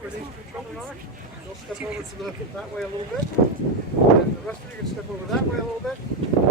where these two children are. They'll step over to that way a little bit. And the rest of you can step over that way a little bit.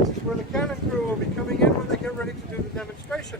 This is where the cannon crew will be coming in when they get ready to do the demonstration.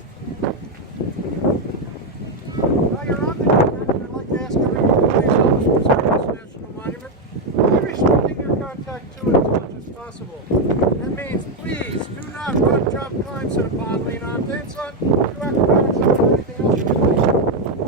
While you're on the cannon, I'd like to ask everyone, please help us preserve this national monument by restricting your contact to it as much as possible. That means, please, do not run, jump, climb, sit upon, lean on, dance on, do acrobatics on, or anything else.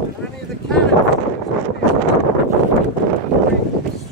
And any of the cannon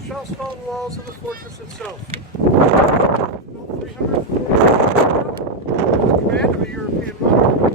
shellstone walls of the fortress itself. Built 340 command of a European monarch.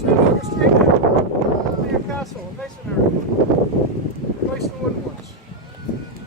St Augustine and a castle, a masonry one. Replace the wooden ones.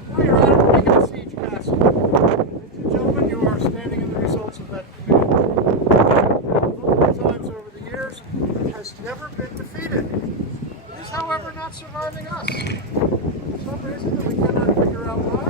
Now you're at it, we're making a siege castle. Ladies and gentlemen, you are standing in the results of that command. Multiple times over the years, it has never been defeated. It is, however, not surviving us. For some reason that we cannot figure out why.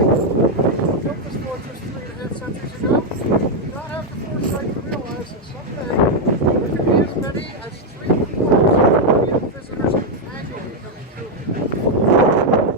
People built this fortress 3.5 centuries ago. We do not have the foresight to realize that someday there could be as many as 3/4 of visitors annually coming through here.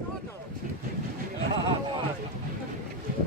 God knows. I don't know why.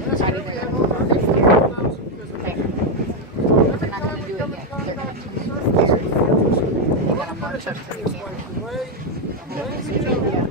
Last year we had over 8,000 visitors. So every time we come in contact with the surface of the fortress, one minute is wiped away. Ladies and gentlemen,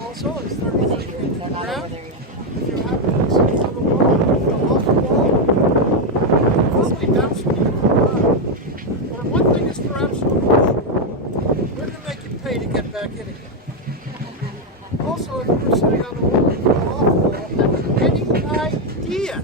also, it's 33 feet from the ground. If you happen to sit on the wall, off the wall, you'll probably bounce from the ground. But one thing is for absolute sure, we're going to make you pay to get back in again. Also, if you're sitting on the wall and you fall off the wall, any idea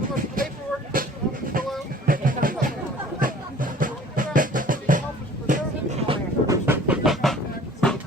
how much paperwork you have to fill out?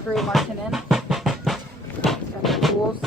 Crew marching in. Got their tools.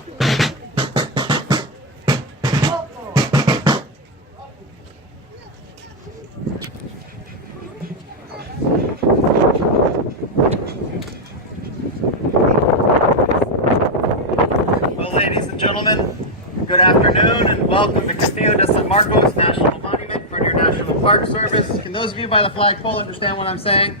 Good afternoon and welcome to Castillo de San Marcos National Monument for your National Park Service. Can those of you by the flagpole understand what I'm saying?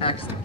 Excellent.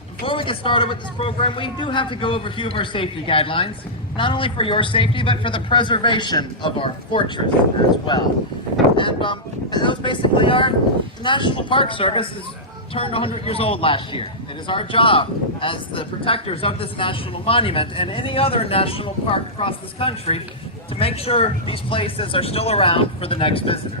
Before we get started with this program, we do have to go over a few of our safety guidelines, not only for your safety, but for the preservation of our fortress as well. And those basically are, the National Park Service has turned 100 years old last year. It is our job as the protectors of this national monument and any other national park across this country to make sure these places are still around for the next visitor,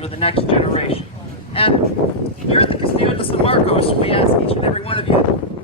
for the next generation. And here at the Castillo de San Marcos, we ask each and every one of you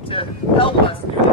to help us do that.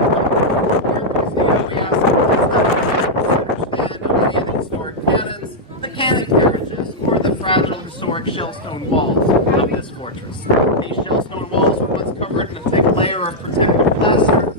We ask that you understand any of the historic cannons, the cannon carriages, or the fragile historic shellstone walls of this fortress. These shellstone walls are once covered in a thick layer of protective plaster.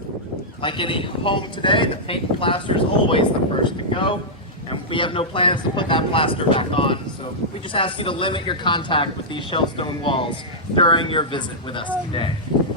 Like any home today, the paint and plaster is always the first to go, and we have no plans to put that plaster back on, so we just ask you to limit your contact with these shellstone walls during your visit with us today.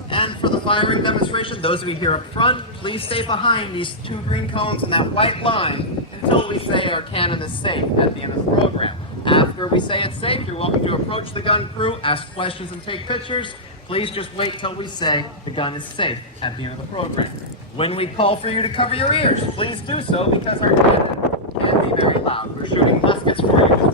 And for the firing demonstration, those of you here up front, please stay behind these two green cones and that white line until we say our cannon is safe at the end of the program. After we say it's safe, you're welcome to approach the gun crew, ask questions, and take pictures. Please just wait till we say the gun is safe at the end of the program. When we call for you to cover your ears, please do so because our cannon can be very loud. We're shooting muskets for you as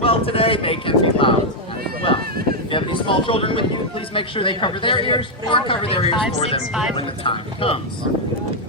well today. They can be loud as well. If you have any small children with you, please make sure they cover their ears or cover their ears for them when the time comes.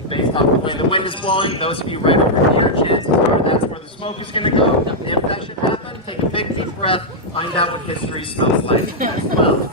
Based on the way the wind is blowing, those of you right over here, chances are that's where the smoke is going to go. If that should happen, take a big deep breath, find out what history smells like as well.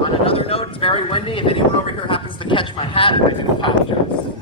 On another note, it's very windy. If anyone over here happens to catch my hat, I do apologize.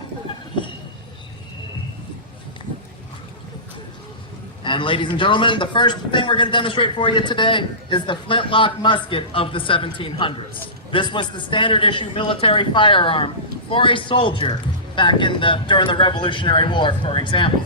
And ladies and gentlemen, the first thing we're going to demonstrate for you today is the flintlock musket of the 1700s. This was the standard issue military firearm for a soldier back during the Revolutionary War, for example.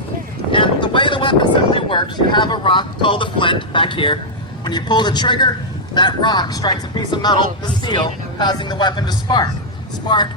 And the way the weapon simply works, you have a rock called a flint back here. When you pull the trigger, that rock strikes a piece of metal, the steel, causing the weapon to spark. Spark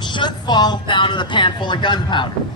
should fall down in a pan full of gunpowder,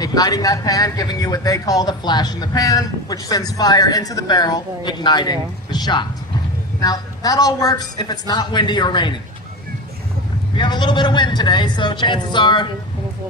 igniting that pan, giving you what they call the flash in the pan, which sends fire into the barrel, igniting the shot. Now, that all works if it's not windy or raining. We have a little bit of wind today, so chances are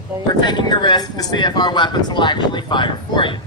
we're taking the risk to see if our weapons will actually fire for you.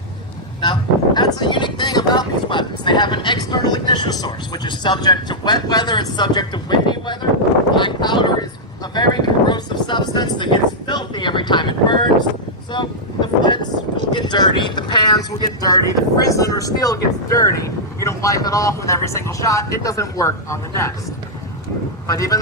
Now, that's a unique thing about these weapons. They have an external ignition source, which is subject to wet weather, it's subject to windy weather. Black powder is a very corrosive substance that gets filthy every time it burns. So the flints will get dirty, the pans will get dirty, the prison or steel gets dirty. You don't wipe it off with every single shot, it doesn't work on the nest. But even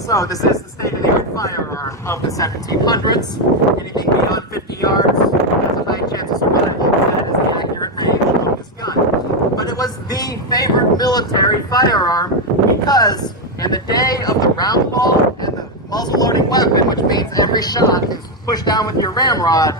so, this is the state-of-the-art firearm of the 1700s. Anything beyond 50 yards, there's a high chance of survival. That is the accurate range of this gun. But it was the favorite military firearm because in the day of the round ball and the muzzle-loading weapon, which means every shot is pushed down with your ramrod,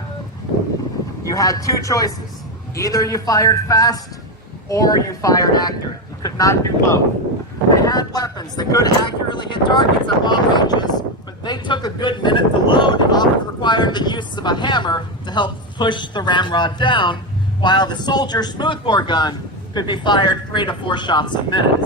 you had two choices. Either you fired fast or you fired accurate. You could not do both. They had weapons that could accurately hit targets at long ranges, but they took a good minute to load and often required the use of a hammer to help push the ramrod down, while the soldier smoothbore gun could be fired 3 to 4 shots a minute.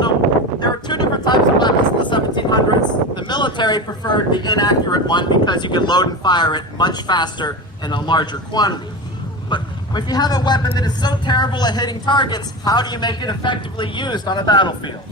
So there were two different types of weapons in the 1700s. The military preferred the inaccurate one because you could load and fire it much faster in a larger quantity. But if you have a weapon that is so terrible at hitting targets, how do you make it effectively used on a battlefield?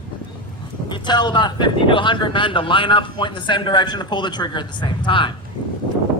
You tell about 50 to 100 men to line up, point in the same direction, and pull the trigger at the same time.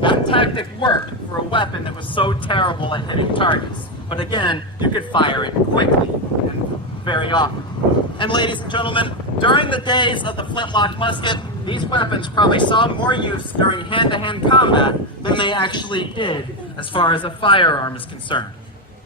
That tactic worked for a weapon that was so terrible at hitting targets. But again, you could fire it quickly and very often. And ladies and gentlemen, during the days of the flintlock musket, these weapons probably saw more use during hand-to-hand combat than they actually did as far as a firearm is concerned.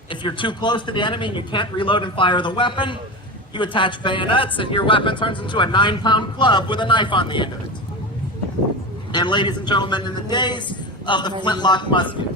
If you're too close to the enemy and you can't reload and fire the weapon, you attach bayonets and your weapon turns into a 9-pound club with a knife on the end of it. And ladies and gentlemen, in the days of the flintlock musket,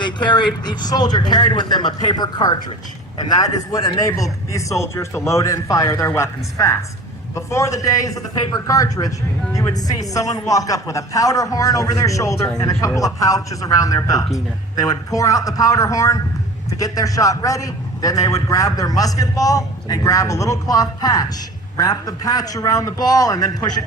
each soldier carried with them a paper cartridge, and that is what enabled these soldiers to load and fire their weapons fast. Before the days of the paper cartridge, you would see someone walk up with a powder horn over their shoulder and a couple of pouches around their belt. They would pour out the powder horn to get their shot ready, then they would grab their musket ball and grab a little cloth patch, wrap the patch around the ball, and then push it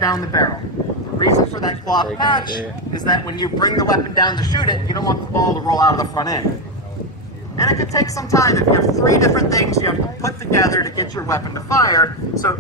down the barrel. The reason for that cloth patch is that when you bring the weapon down to shoot it, you don't want the ball to roll out of the front end. And it could take some time if you have 3 different things you have to put together to get your weapon to fire. So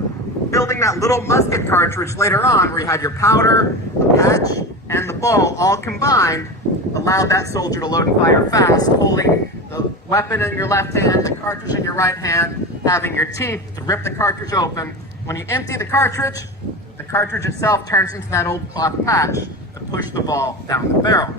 building that little musket cartridge later on, where you had your powder, the patch, and the ball all combined, allowed that soldier to load and fire fast, holding the weapon in your left hand, the cartridge in your right hand, having your teeth to rip the cartridge open. When you empty the cartridge itself turns into that old cloth patch to push the ball down the barrel.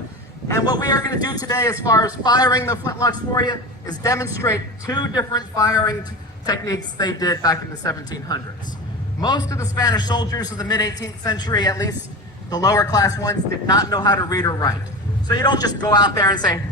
And what we are going to do today as far as firing the flintlocks for you is demonstrate 2 different firing techniques they did back in the 1700s. Most of the Spanish soldiers of the mid-18th century, at least the lower class ones, did not know how to read or write. So you don't just go out there and say,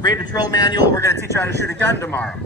read a drill manual, we're going to teach you how to shoot a gun tomorrow.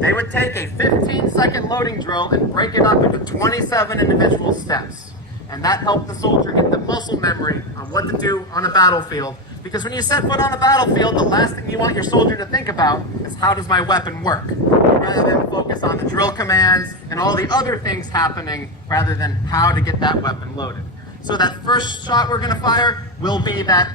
They would take a 15-second loading drill and break it up into 27 individual steps. And that helped the soldier get the muscle memory on what to do on a battlefield. Because when you set foot on a battlefield, the last thing you want your soldier to think about is, how does my weapon work? Rather than focus on the drill commands and all the other things happening, rather than how to get that weapon loaded. So that first shot we're going to fire will be that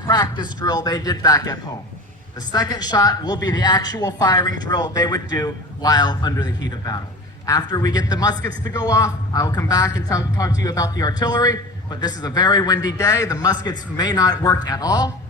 practice drill they did back at home. The second shot will be the actual firing drill they would do while under the heat of battle. After we get the muskets to go off, I will come back and talk to you about the artillery, but this is a very windy day. The muskets may not work at all.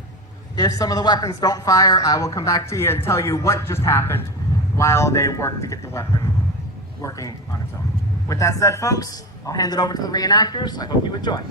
If some of the weapons don't fire, I will come back to you and tell you what just happened while they work to get the weapon working on its own. With that said, folks, I'll hand it over to the reenactors. I hope you enjoy.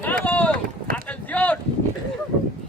¡Vamos! ¡Atención!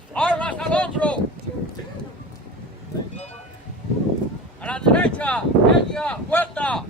A la derecha, media, vuelta.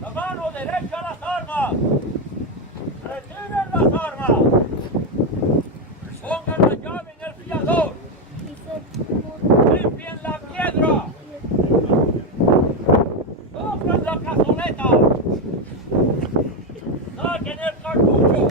La mano derecha a las armas. Retiren las armas. Pongan la llave en el fiador. Limpien la piedra. Soplen la cazoleta. Saquen el cartucho.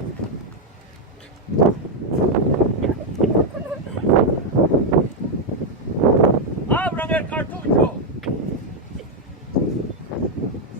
Abran el cartucho.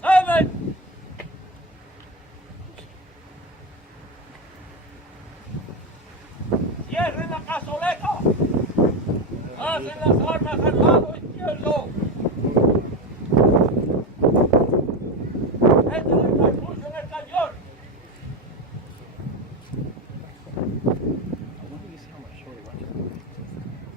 ¡Saben! Cierren la cazoleta. Hacen las armas al lado izquierdo. Meten el cartucho en el cañón.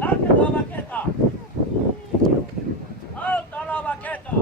¡Saquen la baqueta! ¡Alta la baqueta!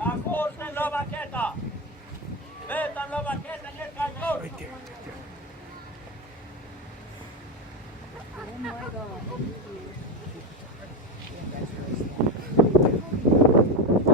¡Acorten la baqueta! ¡Metan la baqueta en el cañón!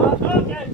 ¡Ataquen!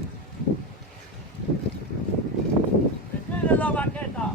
¡Retiren la baqueta!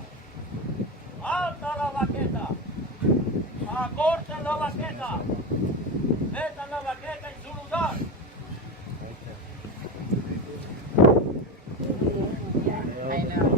¡Alta la baqueta! ¡Acorten la baqueta! ¡Metan la baqueta en su lugar!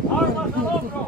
¡Armas al hombro!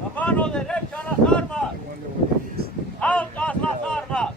¡La mano derecha a las armas! ¡Altas las armas!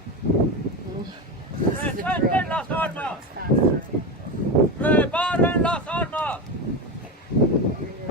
¡Presenten las armas! ¡Preparen las armas!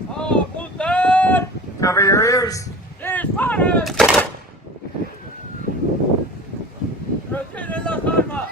¡Apunten! Cover your ears. ¡Disparen! ¡Retiren las armas!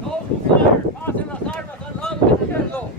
¡No fire! ¡Pasen las armas al lado izquierdo!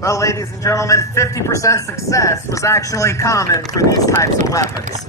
Well, ladies and gentlemen, 50% success was actually common for these types of weapons.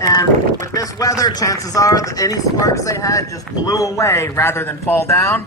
And with this weather, chances are that any sparks they had just blew away rather than fall down.